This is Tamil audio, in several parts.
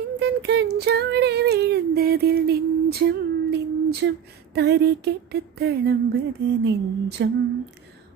எந்தன் கஞ்சாடை விழுந்ததில் நெஞ்சம் நெஞ்சம் தறி கெட்டு தழும்புது நெஞ்சம்.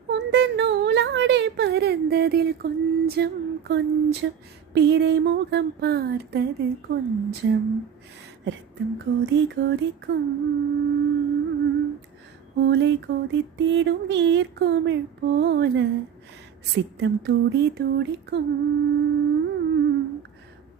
உந்தன் நூலாடை பறந்ததில் கொஞ்சம் கொஞ்சம் பிறை முகம் பார்த்தது கொஞ்சம். ரத்தம் கொதி கொதிக்கும் ஓலை கொதித்திடும் நீர்க்குமிழ் போல சித்தம் துடி துடிக்கும்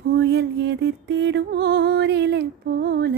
புயல் எதிர்த்திடும் ஓரிலை போல.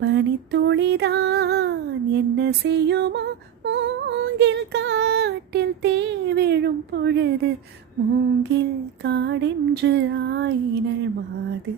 பனித்துளிதான் என்ன செய்யுமோ மூங்கில் காட்டில் தேவிழும் பொழுது மூங்கில் காடென்று ஆயினள் மாது.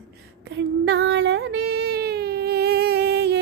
கண்ணாளனே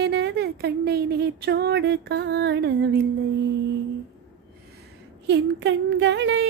எனது கண்ணை நேற்றோடு காணவில்லை, என் கண்களை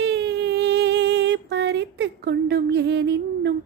பறித்து கொண்டும் ஏன் இன்னும்